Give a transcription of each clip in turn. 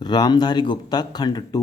रामधारी गुप्ता खंड 2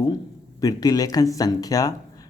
प्रतिलेखन संख्या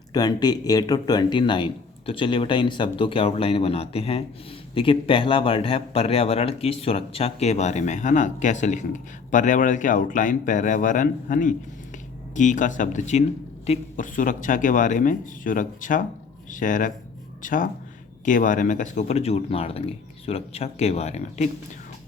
28 और 29। तो चलिए बेटा इन शब्दों की आउटलाइन बनाते हैं। देखिए पहला वर्ड है पर्यावरण की सुरक्षा के बारे में, है ना। कैसे लिखेंगे पर्यावरण की आउटलाइन, पर्यावरण है नी की का शब्द चिन्ह, ठीक। और सुरक्षा के बारे में सुरक्षा, संरक्षा के बारे में इसके ऊपर जूट मार देंगे, सुरक्षा के बारे में, ठीक।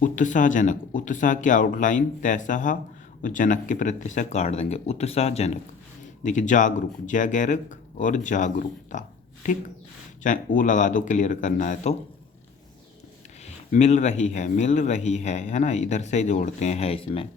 उत्साहजनक, उत्साह की आउटलाइन तैसाह और जनक के प्रत्यय से काट देंगे। उत्साहजनक। देखिए जागरूक, जागरूक और जागरूकता, ठीक। चाहे वो लगा दो क्लियर करना है तो। मिल रही है, मिल रही है ना, इधर से जोड़ते हैं इसमें।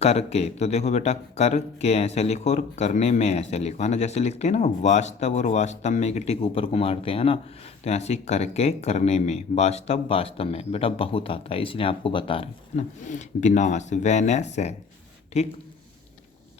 करके, तो देखो बेटा कर के ऐसे लिखो और करने में ऐसे लिखो, है ना। जैसे लिखते हैं ना वास्तव और वास्तव में एक टिक ऊपर को मारते हैं ना, तो ऐसे ही करके करने में, वास्तव वास्तव में बेटा बहुत आता है, इसलिए आपको बता रहे हैं, है ना। विनाश, वैनस है, ठीक।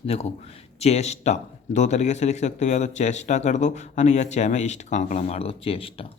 देखो चेष्टा, दो तरीके से लिख सकते हो, या तो चेष्टा कर दो, है ना, या चे में इष्ट का आंकड़ा मार दो, चेष्टा।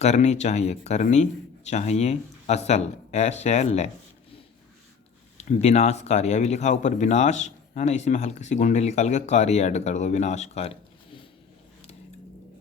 करनी चाहिए, करनी चाहिए, असल, ऐशल। विनाशकारी, अभी लिखा ऊपर विनाश, है ना, इसमें हल्की सी गुंडे निकाल के कार्य ऐड कर दो, विनाशकारी।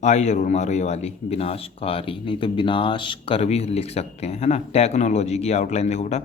आई जरूर मारो ये वाली, विनाशकारी, नहीं तो विनाश कर भी लिख सकते हैं, है ना। टेक्नोलॉजी की आउटलाइन देखो बेटा,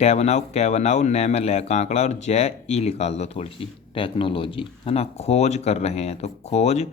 टे बनाओ, कै बनाओ, नै में लै का आंकड़ा और जय ई निकाल दो थोड़ी सी, टेक्नोलॉजी, है ना। खोज कर रहे हैं तो खोज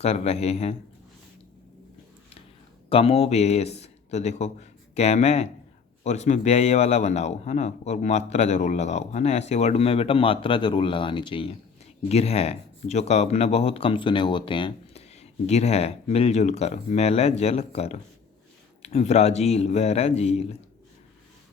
कर रहे हैं। कमोबेश, तो देखो कैमे और इसमें व्यय ये वाला बनाओ, है ना, और मात्रा जरूर लगाओ, है ना। ऐसे वर्ड में बेटा मात्रा जरूर लगानी चाहिए। गिरह, जो का आपने बहुत कम सुने होते हैं, गिरह मिलजुल कर, मेले जल कर। Brazil, Brazil.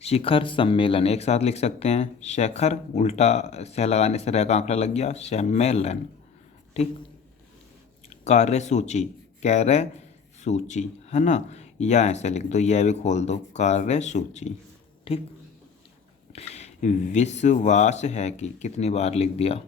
शिखर सम्मेलन, एक साथ लिख सकते हैं, शेखर उल्टा से लगाने से रह का आंकड़ा लग गया, सम्मेलन, ठीक। कार्य सूची, कार्य सूची, है ना, या ऐसे लिख दो, यह भी खोल दो, कार्य सूची, ठीक। विश्वास है कि, कितनी बार लिख दिया,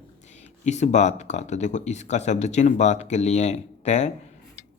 इस बात का, तो देखो इसका शब्द चिन्ह बात के लिए तय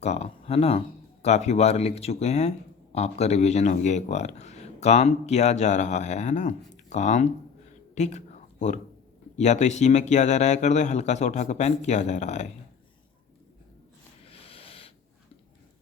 का, है ना, काफ़ी बार लिख चुके हैं, आपका रिवीजन हो गया एक बार। काम किया जा रहा है ना, काम, ठीक। और या तो इसी में किया जा रहा है कर दो, हल्का सा उठा के पेन किया जा रहा है।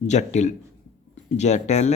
जटिल, जटिल।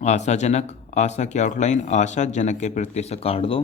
आशाजनक, आशा की आउटलाइन आशाजनक के प्रत्यय से काट दो।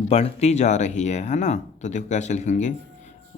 बढ़ती जा रही है ना, तो देखो कैसे लिखेंगे,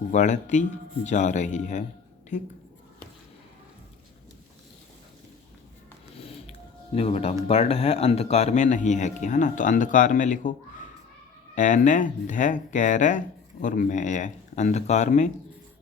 बढ़ती जा रही है, ठीक। देखो बेटा बर्ड है, अंधकार में नहीं है कि, है ना, तो अंधकार में लिखो एन ध कैर और मैं है, अंधकार में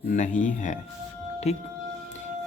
नहीं है, ठीक।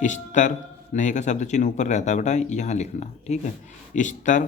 स्तर, नहीं का शब्द चिन्ह ऊपर रहता है बेटा, यहाँ लिखना, ठीक है। स्तर,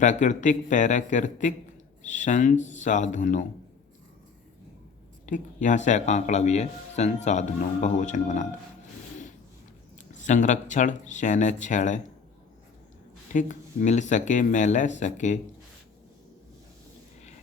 प्राकृतिक, प्राकृतिक संसाधनों, ठीक। यहाँ से का आंकड़ा भी है, संसाधनों बहुवचन बना दो। संरक्षण, सैन्य छेड़, ठीक। मिल सके, मिल सके।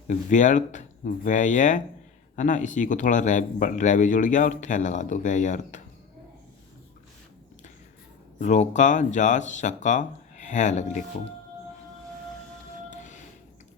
व्यर्थ, व्यय, है ना, इसी को थोड़ा रैवे जुड़ गया और थे लगा दो, व्यर्थ। रोका जा सका है लग लिखो,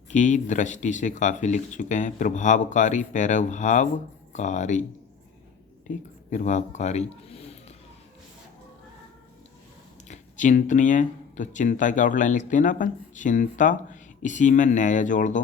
की दृष्टि से काफ़ी लिख चुके हैं। प्रभावकारी, प्रभावकारी, ठीक, प्रभावकारी। चिंतनीय, तो चिंता की आउटलाइन लिखते हैं ना अपन, चिंता, इसी में न्याय जोड़ दो,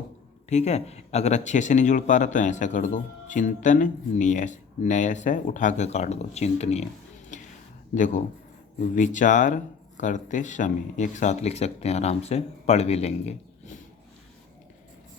ठीक है। अगर अच्छे से नहीं जुड़ पा रहा तो ऐसा कर दो, चिंतन न्याय, न्याय से उठा के काट दो, चिंतनीय। देखो विचार करते समय, एक साथ लिख सकते हैं, आराम से पढ़ भी लेंगे।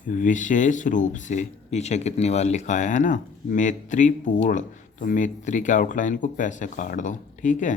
विशेष रूप से, पीछे कितनी बार लिखा है ना, मैत्रीपूर्ण, तो मैत्री के आउटलाइन को पैसे काट दो, ठीक है।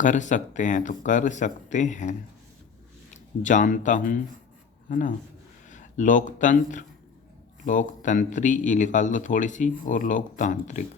कर सकते हैं तो कर सकते हैं, जानता हूँ, है ना। लोकतंत्र, लोकतंत्री ये निकाल दो थोड़ी सी, और लोकतांत्रिक,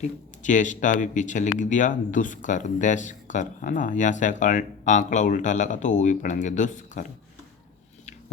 ठीक। चेष्टा भी पीछे लिख दिया। दुष्कर, देशकर, है ना, यहाँ से आंकड़ा उल्टा लगा तो वो भी पढ़ेंगे, दुष्कर।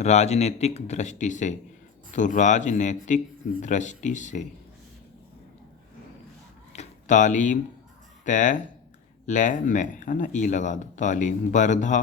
राजनीतिक दृष्टि से, तो राजनीतिक दृष्टि से। तालीम, तय ले में, है ना, ई लगा दो, तालीम। वर्धा,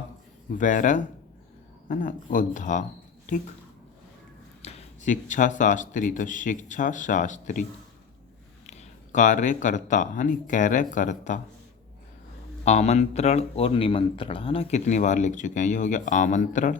वैर, है ना, और धा। ठीक। शिक्षा शास्त्री तो शिक्षा शास्त्री। कार्यकर्ता है नी, कार्यकर्ता। आमंत्रण और निमंत्रण है ना, कितनी बार लिख चुके हैं। ये हो गया आमंत्रण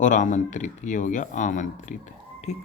और आमंत्रित, ये हो गया आमंत्रित। ठीक।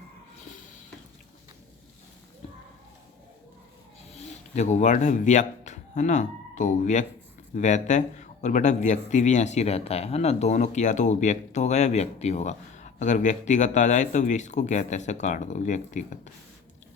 देखो वर्ड है व्यक्त, है ना, तो व्यक्त व्यतय और बेटा व्यक्ति भी ऐसे ही रहता है ना, दोनों की या तो वो व्यक्त होगा या व्यक्ति होगा। अगर व्यक्तिगत आ जाए तो इसको ज्ञात ऐसे काट दो, व्यक्तिगत।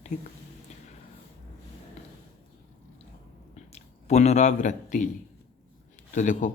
ठीक। पुनरावृत्ति तो देखो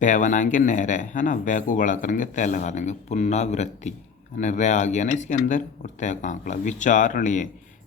पै बनाएंगे नहर है ना, वै को बड़ा करेंगे तय लगा देंगे, पुनरावृत्ति है ना, रै आ गया ना इसके अंदर और तय का आंकड़ा। विचारणीय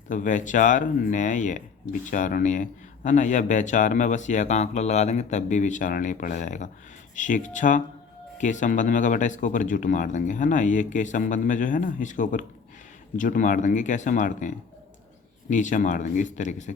तो वैचार न्याय विचारणीय है ना, या वैचार में बस यह का आंकड़ा लगा देंगे तब भी विचारणीय पड़ा जाएगा। शिक्षा के संबंध में का बेटा इसके ऊपर जुट मार देंगे, है ना, ये के संबंध में जो है ना इसके ऊपर जुट मार देंगे। कैसे मारते हैं, नीचे मार देंगे इस तरीके से।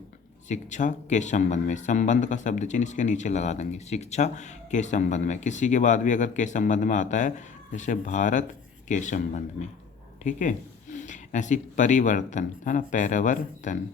शिक्षा के संबंध में, संबंध का शब्द चिन्ह इसके नीचे लगा देंगे। शिक्षा के संबंध में, किसी के बाद भी अगर के संबंध में आता है, जैसे भारत के संबंध में। ठीक है। ऐसी परिवर्तन है ना, परिवर्तन।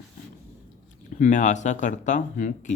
मैं आशा करता हूँ कि,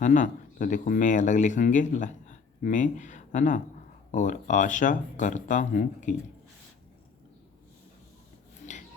है ना, तो देखो मैं अलग लिखेंगे मैं, है ना, और आशा करता हूँ कि।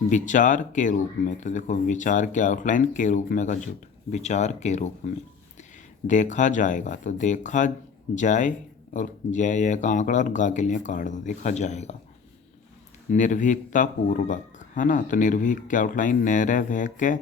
विचार के रूप में तो देखो विचार के आउटलाइन के रूप में का जुट, विचार के रूप में। देखा जाएगा तो देखा जाए और जय यह का आंकड़ा और गा के लिए काट दो, देखा जाएगा। निर्भीकता पूर्वक है ना, तो निर्भीक के आउटलाइन नैर भय के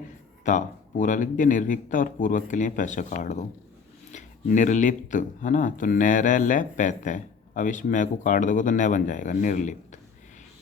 ता पूरा लिख दिया, निर्भीकता और पूर्वक के लिए पैसा काट दो। निर्लिप्त है ना, तो नैर ल पैतः, अब इस मैं को काट दोगे तो न बन जाएगा निर्लिप्त।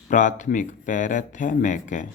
प्राथमिक पैरथ है मैं कै।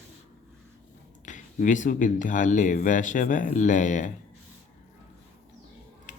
विश्वविद्यालय वैश्य व लय।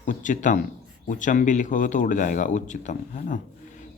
उच्चतम, उच्चम भी लिखोगे तो उड़ जाएगा उच्चतम, है ना।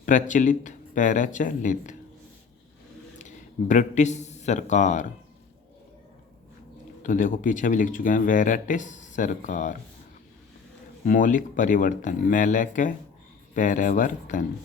प्रचलित पैराचलित। ब्रिटिश सरकार तो देखो पीछे भी लिख चुके हैं, वेराटिस सरकार। मौलिक परिवर्तन मेले के परिवर्तन।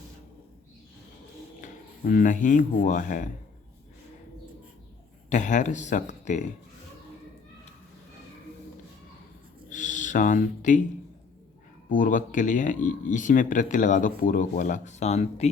नहीं हुआ है, ठहर सकते। शांति पूर्वक के लिए इसी में प्रत्यय लगा दो पूर्वक वाला, शांति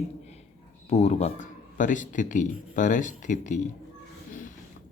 पूर्वक। परिस्थिति परिस्थिति।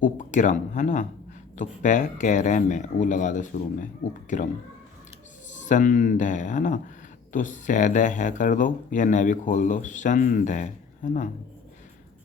उपक्रम है ना, तो पै कह रहे में वो लगा दो शुरू में, उपक्रम। संदेह है ना, तो सैदय है कर दो या न भी खोल दो, संदेह है ना,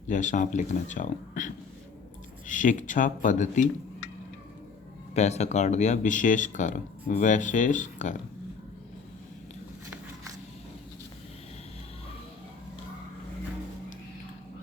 जैसा आप लिखना चाहो। शिक्षा पद्धति पैसा काट दिया, विशेष कर वैशेष कर।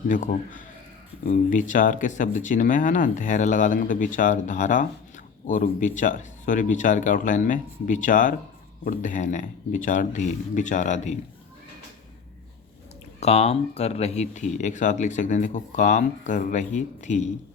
देखो विचार के शब्द चिन्ह में है ना धैर्य लगा देंगे तो विचार धारा, और विचार के आउटलाइन में विचार और धैन है, विचारधीन विचाराधीन। काम कर रही थी एक साथ लिख सकते हैं, देखो काम कर रही थी।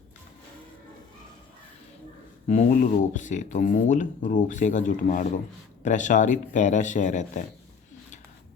मूल रूप से तो मूल रूप से का जुट मार दो। प्रसारित पैरा शह रहता है।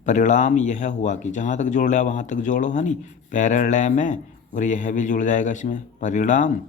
परिणाम यह हुआ कि, जहाँ तक जोड़ लिया वहाँ तक जोड़ो, है नी, पैरलय में, और यह भी जुड़ जाएगा इसमें। परिणाम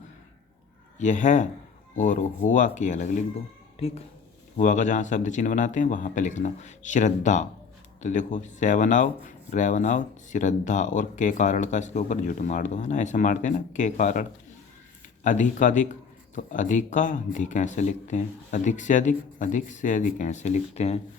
यह और हुआ की अलग लिख दो। ठीक। हुआ का जहाँ शब्द चिन्ह बनाते हैं वहाँ पे लिखना। श्रद्धा तो देखो से बनाओ रे बनाओ श्रद्धा, और के कारण का इसके ऊपर जुट मार दो, है ना, ऐसा मारते हैं ना के कारण। अधिकाधिक तो अधिकाधिक ऐसे लिखते हैं। अधिक से अधिक ऐसे लिखते हैं।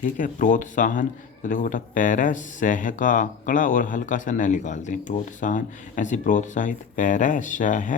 ठीक है। प्रोत्साहन तो देखो बेटा पैरा सह का कड़ा और हल्का सा न निकालते हैं, प्रोत्साहन ऐसे प्रोत्साहित, पैरा सह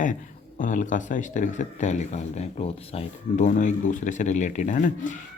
और हल्का सा इस तरीके से तय निकालते हैं, प्रोत्साहित। दोनों एक दूसरे से रिलेटेड है ना।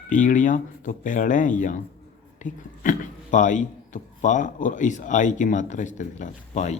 पीढ़ियाँ तो पेड़े या, ठीक। पाई तो पा और इस आई की मात्रा इस तरीके से पाई।